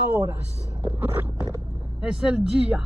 Ahoras. Es el día.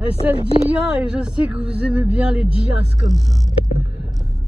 Es el día et je sais que vous aimez bien les días comme ça.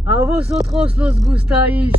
A vosotros nos gustáis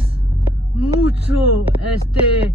mucho este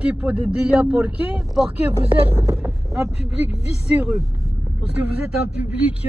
tipo de día. ¿Por qué? Porque vous êtes un public viscéreux. Parce que vous êtes un public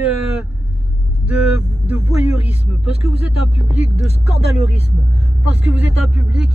de voyeurisme. Parce que vous êtes un public de scandalerisme. Parce que vous êtes un public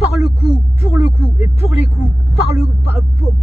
par le coup, pour le coup et pour les coups,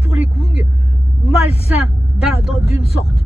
pour les kungs, malsain d'une sorte.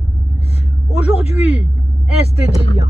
Aujourd'hui, este dia,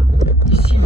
ici,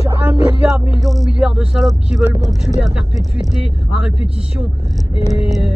sur 1 million de milliards de salopes qui veulent m'enculer à perpétuité, à répétition, et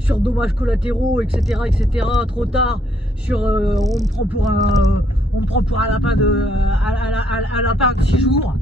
sur dommages collatéraux, etc., etc., trop tard, sur on me prend pour un lapin un lapin de 6 jours,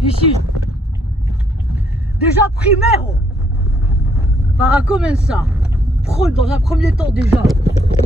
ici. Déjà primero, para comenzar, dans un premier temps déjà,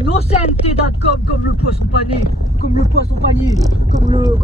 innocente.com comme le poisson pané, comme le poisson panier, comme le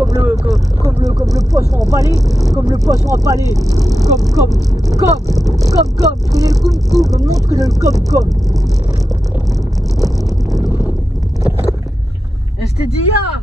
poisson empalé, comme le poisson empalé, comme, tu connais le cum, me montre que le cum. Este dia,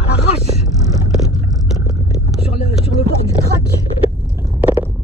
à l'arrache, sur le bord du crack.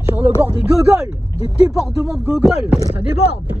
Sur le bord des gogoles, des débordements de gogoles, ça déborde,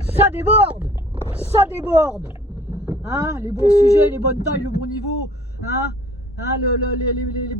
hein, les bons sujets, les bonnes tailles, le bon niveau, hein,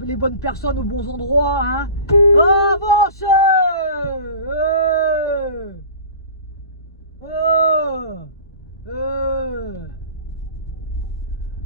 les bonnes personnes aux bons endroits, hein, avancez,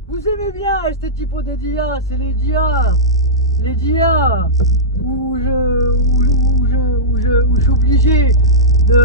vous aimez bien ce type de dia, c'est les dias où je suis obligé de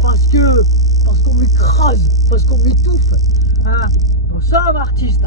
parce qu'on m'écrase, parce qu'on m'étouffe, hein. Donc ça, artistes,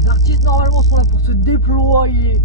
les artistes normalement sont là pour se déployer.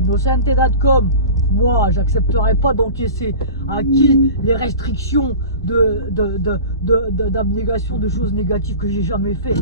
Innocente.com, moi j'accepterai pas d'encaisser à qui les restrictions d'abnégation de choses négatives que j'ai jamais fait.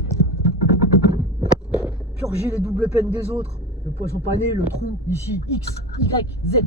Purger les doubles peines des autres. Le poisson pané, le trou, ici, X, Y, Z.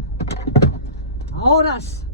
Ahoras.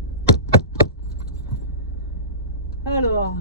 Alors.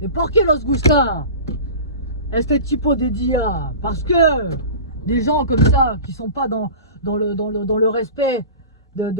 Et por qué los gusta este tipo de dia? Parce que des gens comme ça, qui sont pas dans le respect de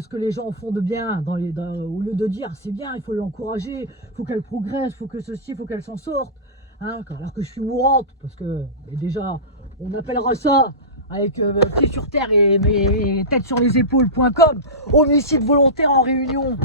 ce que les gens font de bien, au lieu de dire c'est bien, il faut l'encourager, il faut qu'elle progresse, il faut que ceci, il faut qu'elle s'en sorte, hein, alors que je suis mourante, parce que déjà on appellera ça avec pied sur terre et tête sur les épaules.com, homicide volontaire en réunion,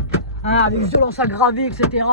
hein, avec violence aggravée, etc.,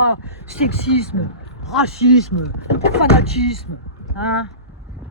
sexisme, racisme, fanatisme, hein,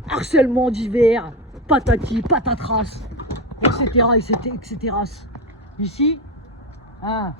harcèlement divers, patati, patatras, etc., etc. Ici, hein,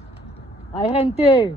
à RNT,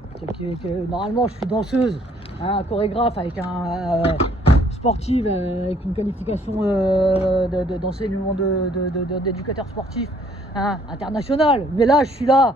normalement je suis danseuse, hein, chorégraphe avec un sportive, avec une qualification d'enseignement d'éducateur sportif, hein, international. Mais là, je suis là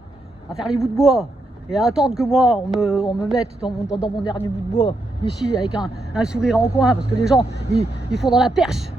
à faire les bouts de bois et à attendre que moi on me mette dans mon dernier bout de bois ici avec un sourire en coin, parce que les gens ils font dans la perche,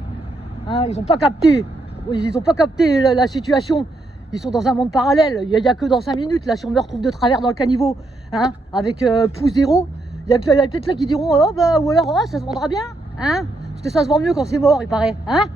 hein, ils n'ont pas capté. Ils n'ont pas capté la situation. Ils sont dans un monde parallèle. Il n'y a que dans 5 minutes, là, si on me retrouve de travers dans le caniveau, hein, avec pouce zéro, il y a peut-être là qui diront oh bah, ou alors oh, ça se vendra bien, hein, parce que ça se vend mieux quand c'est mort, il paraît, hein.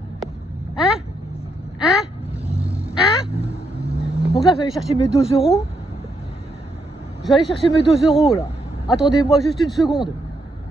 Donc là, je vais aller chercher mes 2 €. Je vais aller chercher mes 2 € là. Attendez-moi juste une seconde.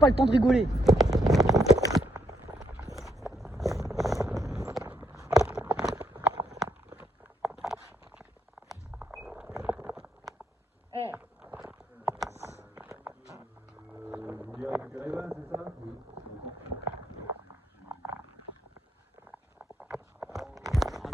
Pas le temps de rigoler.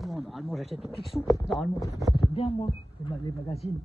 Normalement j'achète au Picsou, normalement. J'aime bien moi, les magazines.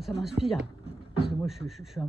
Ça m'inspire. Parce que moi je suis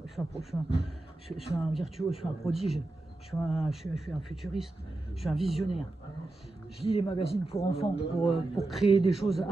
un virtuose, je suis un prodige, je suis un futuriste, je suis un visionnaire. Je lis les magazines pour enfants, pour créer des choses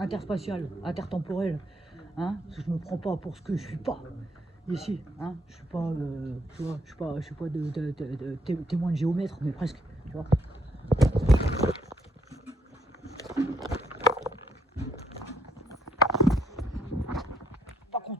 interspatiales, intertemporelles. Hein, parce que je me prends pas pour ce que je suis pas. Ici, hein, je suis pas, tu vois, je suis pas témoin de géomètre, mais presque, tu vois.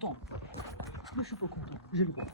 content. Mais je suis pas content, j'ai le droit.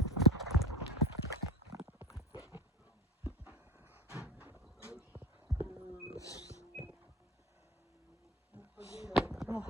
Oh.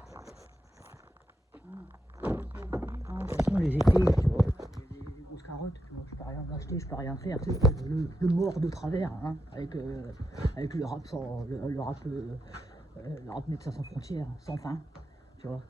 Ah, de toute façon, les étés, tu vois, les grosses carottes, tu vois, je peux rien acheter, je peux rien faire, tu sais, le mort de travers, hein, avec le rap le rap Médecins sans frontières, sans fin, tu vois,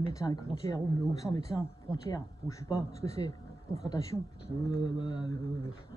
médecins avec frontières ou sans médecins frontières, ou je sais pas ce que c'est, confrontation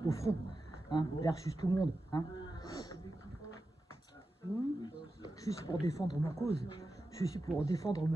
au front, hein, versus tout le monde, hein. Je suis ici pour défendre ma cause, je suis ici pour défendre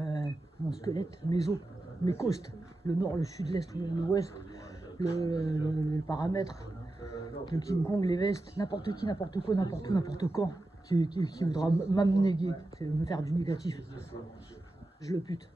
mon squelette, mes os, mes côtes, le nord, le sud, l'est, l'ouest, le paramètre, le King Kong, les vestes, n'importe qui, n'importe quoi, n'importe où, n'importe quand, qui voudra m'abnéguer, me faire du négatif. Je le pute.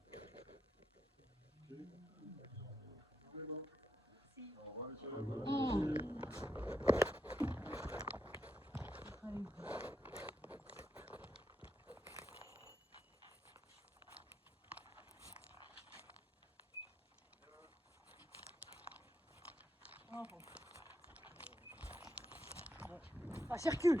Ça circule,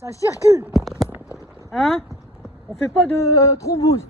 ça circule, hein. On fait pas de thrombose,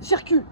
circule.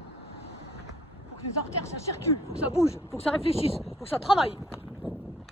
Faut que les artères ça circule, faut que ça bouge, faut que ça réfléchisse, faut que ça travaille,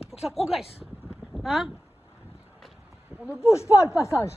faut que ça progresse, hein. On ne bouge pas le passage.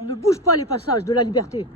On ne bouge pas les passages de la liberté.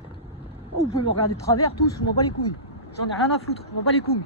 Oh, vous pouvez me regarder de travers tous, je m'en bats les couilles. J'en ai rien à foutre, je m'en bats les couilles.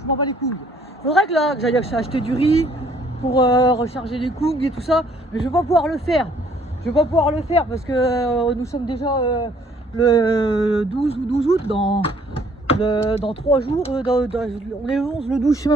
Je m'en bats les couilles. Faudrait que là, que j'aille acheter du riz pour recharger les couilles et tout ça, mais je vais pas pouvoir le faire. Je vais pas pouvoir le faire parce que nous sommes déjà le 12 ou 12 août, dans 3 jours, on est le 11, le 12, je sais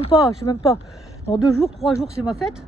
même pas. Dans 2 jours, 3 jours, c'est ma fête.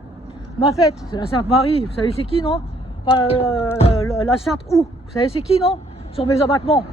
Ma fête, c'est la Sainte Marie, vous savez c'est qui, non? Enfin, la Sainte où? Vous savez c'est qui, non? Sur mes abattements.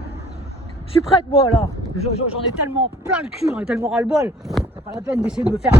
Je suis prête, moi, là. J'en ai tellement plein le cul, j'en ai tellement ras-le-bol. C'est pas la peine d'essayer de me faire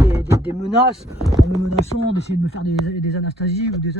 des menaces, en me menaçant, d'essayer de me faire des anastasies ou des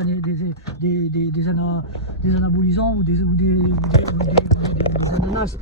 anabolisants ou des ananas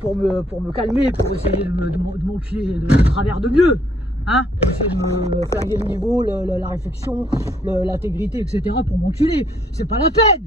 pour me calmer, pour essayer de m'enculer de travers de mieux. Hein, pour essayer de me faire le niveau, la réflexion, l'intégrité, etc. pour m'enculer. C'est pas la peine.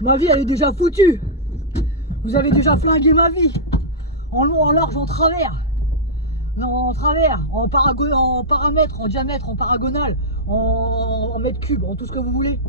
Ma vie, elle est déjà foutue. Vous avez déjà flingué ma vie. En long, en large, en travers. Non, en travers, en paramètre, en diamètre, en paragonal, en mètres cubes, en tout ce que vous voulez.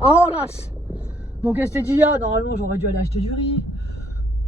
En lasse. Donc Estedia, normalement, j'aurais dû aller acheter du riz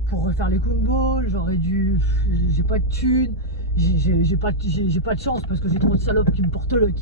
pour refaire les Kung Ball. J'aurais dû... J'ai pas de thunes. J'ai pas de chance parce que j'ai trop de salopes qui me portent l'œil,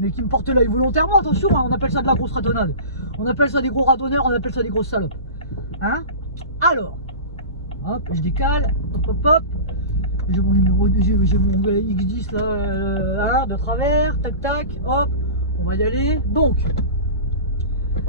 mais qui me portent l'œil volontairement, attention, hein, on appelle ça de la grosse ratonnade. On appelle ça des gros ratonneurs, on appelle ça des grosses salopes. Hein? Alors, hop, je décale, hop hop hop, j'ai mon numéro, j'ai mon X10 là, de travers, tac tac, hop, on va y aller. Donc,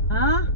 hein?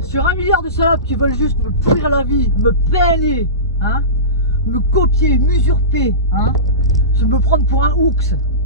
Sur 1 milliard de salopes qui veulent juste me pourrir la vie, me peiner, hein? Me copier, m'usurper, hein, se me prendre pour un oux,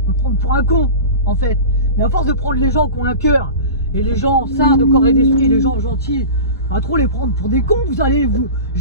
me prendre pour un con, en fait. Mais à force de prendre les gens qui ont un cœur, et les gens sains de corps et d'esprit, les gens gentils, à trop les prendre pour des cons, je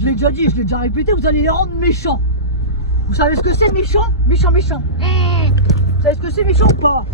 l'ai déjà dit, je l'ai déjà répété, vous allez les rendre méchants. Vous savez ce que c'est méchant? Méchant. Vous savez ce que c'est méchant ou pas?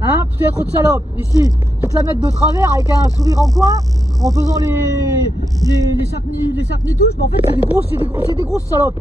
Hein, parce qu'il y a trop de salopes, ici, tu te la mettre de travers avec un sourire en coin, en faisant les sacs-nitouches, mais en fait c'est des grosses salopes.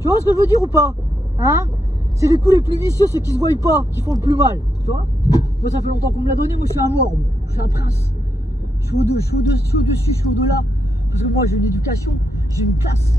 Tu vois ce que je veux dire ou pas? Hein? C'est les coups les plus vicieux, ceux qui se voient pas, qui font le plus mal, tu vois? Moi ça fait longtemps qu'on me l'a donné, moi je suis un mort, je suis un prince. Je suis au-dessus, je suis au-delà. Parce que moi j'ai une éducation, j'ai une classe.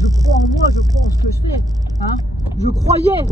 Je crois en moi, je crois en ce que je fais. Hein. Je croyais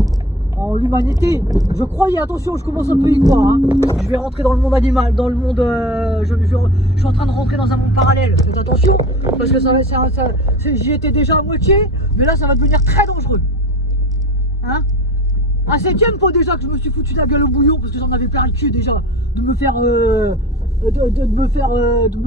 en l'humanité. Je croyais, attention, je commence un peu à y croire. Hein. Je vais rentrer dans le monde animal, dans le monde... je suis en train de rentrer dans un monde parallèle. Faites attention, parce que j'y étais déjà à moitié, mais là, ça va devenir très dangereux. Hein. Un 7e fois déjà que je me suis foutu la gueule au bouillon, parce que j'en avais plein le cul déjà, de me faire... de me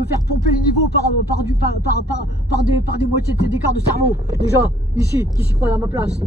faire pomper le niveau par des moitiés d'écart de cerveau. Déjà, ici, qui s'y croit à ma place.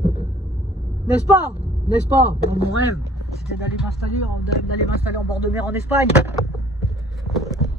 N'est-ce pas? N'est-ce pas? Mon rêve, c'était d'aller m'installer en bord de mer en Espagne.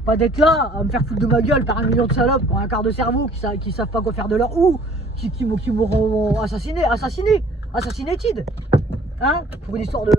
Pas d'être là, à me faire foutre de ma gueule par un million de salopes qui ont un quart de cerveau, qui savent pas quoi faire de leur ou, qui m'auront assassiné, assassinétide. Hein? Pour une histoire de...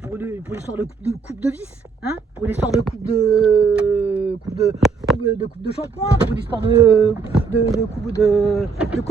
Pour une histoire de coupe de vis, hein, pour une histoire de coupe de shampoing, pour une histoire de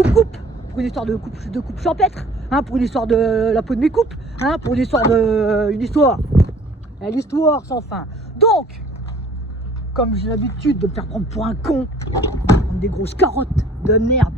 coupe, pour une histoire de coupe champêtre, hein, pour une histoire de la peau de mes coupes, hein, pour une histoire l'histoire sans fin. Donc, comme j'ai l'habitude de me faire prendre pour un con, des grosses carottes de merde,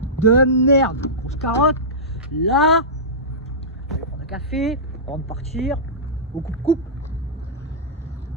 grosses carottes, là, je vais prendre un café avant de partir. Au coupe.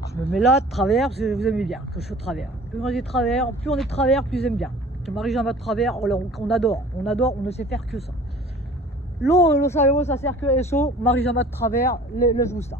Je me mets là de travers parce que vous aimez bien que je suis de travers. Plus on est de travers, plus j'aime bien. Marie-Jeanne va de travers, on adore, on ne sait faire que ça. Lo sabemos hacer que eso, Marie-Jeanne va de travers, los gusta.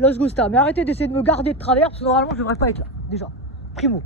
Los gusta. Mais arrêtez d'essayer de me garder de travers parce que normalement je devrais pas être là, déjà. Primo.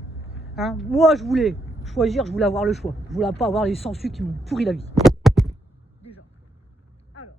Hein, moi je voulais choisir, je voulais avoir le choix. Je voulais pas avoir les sangsues qui m'ont pourri la vie. Déjà. Alors.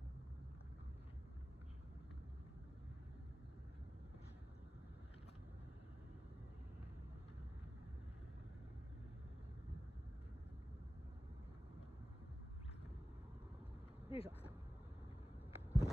Déjà.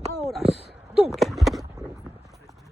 Ahora. Donc,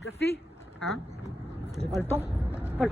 café, hein. J'ai pas le temps, j'ai pas le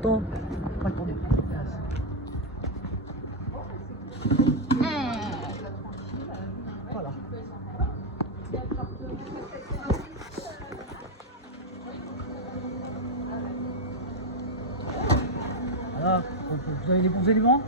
temps de... Voilà. Voilà, vous avez des bons éléments.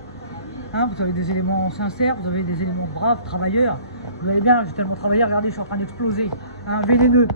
Hein, vous avez des éléments sincères, vous avez des éléments braves, travailleurs. Vous allez bien, j'ai tellement travaillé, regardez, je suis en train d'exploser. Hein, vénéneux,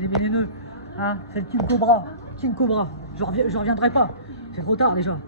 les vénéneux. Hein, c'est le King Cobra. Je reviendrai pas. C'est trop tard déjà.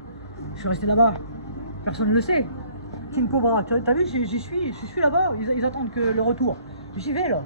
Je suis resté là-bas. Personne ne le sait. King Cobra, t'as vu, j'y suis là-bas. Ils attendent que le retour. J'y vais là.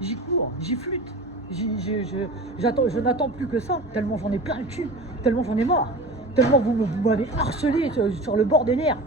J'y cours, j'y flûte. Je n'attends plus que ça. Tellement j'en ai plein le cul. Tellement j'en ai marre. Tellement vous m'avez harcelé sur le bord des nerfs.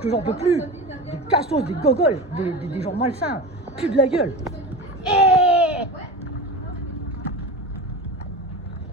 Que j'en peux plus. Des cassos, des gogoles, des gens malsains. Plus de la gueule.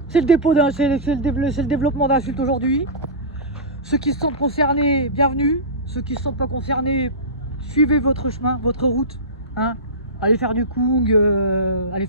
C'est le développement d'insultes aujourd'hui. Ceux qui se sentent concernés, bienvenue. Ceux qui ne se sentent pas concernés, suivez votre chemin, votre route. Hein. Allez faire du kung, allez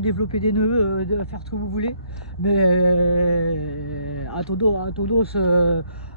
développer des nœuds, faire ce que vous voulez. Mais à todos,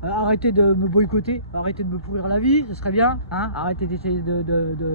arrêtez de me boycotter, arrêtez de me pourrir la vie, ce serait bien. Hein. Arrêtez d'essayer de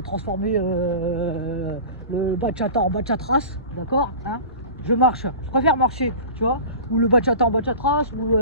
transformer le bachata en bachatras, d'accord, hein. Je marche, je préfère marcher, tu vois, ou le bachata en bachatras, ou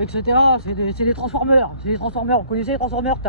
etc. C'est des transformeurs, vous connaissez les transformeurs.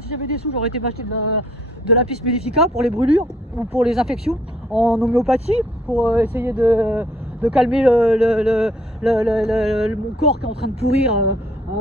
Si j'avais des sous, j'aurais été m'acheter de la piste Mellifica pour les brûlures ou pour les infections en homéopathie pour essayer de calmer mon corps qui est en train de pourrir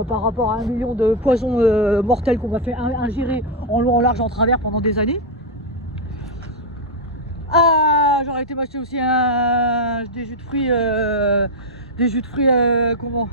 par rapport à 1 million de poisons mortels qu'on m'a fait ingérer en long, en large, en travers pendant des années. Ah, j'aurais été m'acheter aussi des jus de fruits, comment?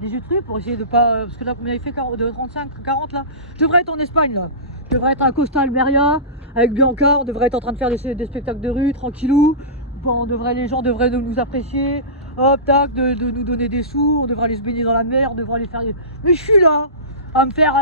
Des jus de fruits pour essayer de pas, parce que là combien il fait, de 35, 40 là. Je devrais être en Espagne là. Je devrais être à Costa Almeria avec Bianca. On devrait être en train de faire des spectacles de rue tranquillou. Bon, les gens devraient nous apprécier. Hop, tac, de nous donner des sous. On devrait aller se baigner dans la mer. On devrait aller faire. Mais je suis là à me faire.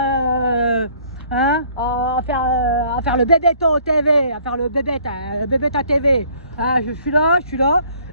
À faire le Bebeto TV, à faire le Bebeta TV. Je suis là.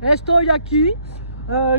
Estoy aquí.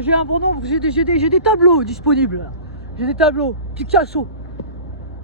J'ai un bon nombre, j'ai des tableaux disponibles. J'ai des tableaux Picasso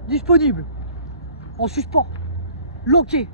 disponibles en suspens, loqués.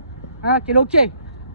Hein, quel ok.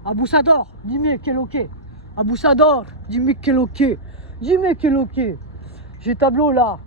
Abusador, dis-moi quel ok. Abusador, dis-moi quel ok. Dis-moi quel ok. J'ai tableau là.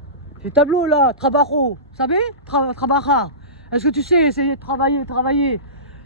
J'ai tableau là. Trabajo. Vous savez? Trabajar. Est-ce que tu sais essayer de travailler,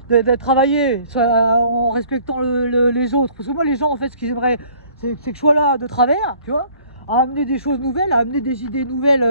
de travailler en respectant les autres? Parce que moi, les gens, en fait, ce qu'ils aimeraient, c'est que je sois là de travers, tu vois, à amener des choses nouvelles, à amener des idées nouvelles,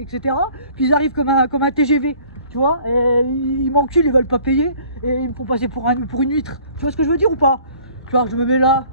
etc. Puis ils arrivent comme un TGV, tu vois, et ils m'enculent, ils veulent pas payer, et ils me font passer pour une huître. Tu vois ce que je veux dire ou pas? Tu vois, je me mets là,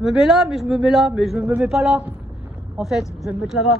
mais je me mets là, mais je me mets pas là. En fait, je vais me mettre là-bas.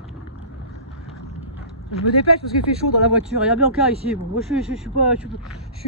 Je me dépêche parce qu'il fait chaud dans la voiture. Il y a Bianca ici. Bon, moi, je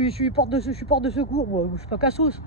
suis porte de secours. Moi, je suis pas cassos.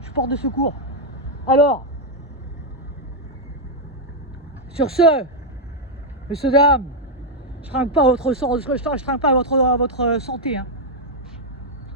Je suis porte de secours. Alors, sur ce, messieurs dames, je trinque pas à votre santé. Hein.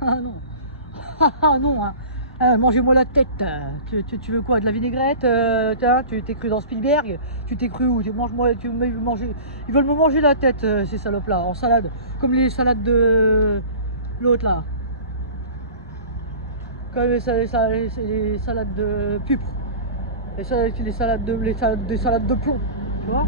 Ah non. Ah non. Hein. Mangez-moi la tête. Tu veux quoi? De la vinaigrette? Tiens, tu t'es cru dans Spielberg? Tu t'es cru où? Ils veulent me manger la tête, ces salopes là, en salade. Comme les salades de l'autre là. Comme les salades de pupre. Les salades de plomb. Tu vois?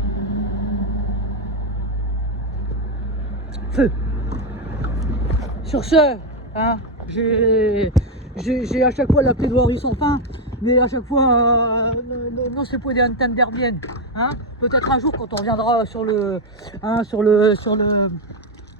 Feu. Sur ce, hein, j'ai à chaque fois la plaidoirie sans fin, mais à chaque fois, non se puede entender bien. Hein. Peut-être un jour quand on reviendra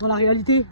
dans la réalité,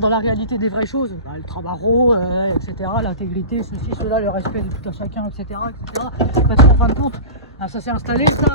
dans la réalité des vraies choses, le travail, etc., l'intégrité, ceci, cela, le respect de tout à chacun, etc., etc. Parce qu'en fin de compte, ça s'est installé, ça,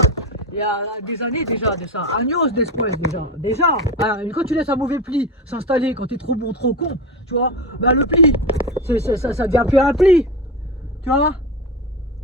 il y a des années déjà, de ça, años después déjà, quand tu laisses un mauvais pli s'installer, quand tu es trop bon, trop con, tu vois, bah, le pli, ça devient plus un pli, tu vois,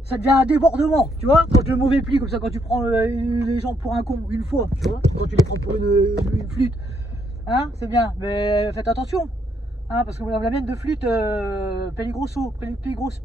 ça devient un débordement, tu vois, quand le mauvais pli, comme ça, quand tu prends les gens pour un con, une fois, tu vois, quand tu les prends pour une flûte, hein, c'est bien, mais faites attention, hein, parce que la mienne de flûte,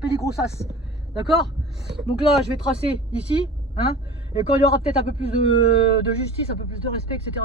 peligrosas, d'accord? Donc là, je vais tracer ici, hein, et quand il y aura peut-être un peu plus de justice, un peu plus de respect, etc.,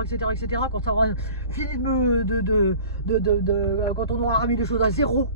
quand ça aura fini quand on aura remis les choses à zéro,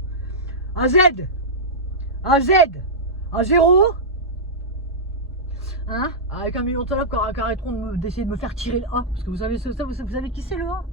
à Z, à zéro, hein, avec 1 million de salopes qui arrêteront d'essayer de me faire tirer le A, parce que vous savez qui c'est le A?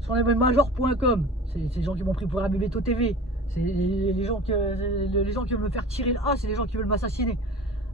Sur les major.com, c'est les gens qui m'ont pris pour un bébé TV. C'est les gens qui veulent me faire tirer le A, c'est les gens qui veulent m'assassiner.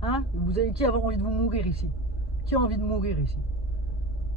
Hein? Qui a envie de vous mourir ici? Qui a envie de mourir ici?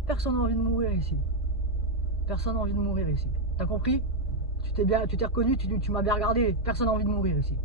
Personne n'a envie de mourir ici. Personne n'a envie de mourir ici. T'as compris? Tu t'es reconnu, tu m'as bien regardé. Personne n'a envie de mourir ici.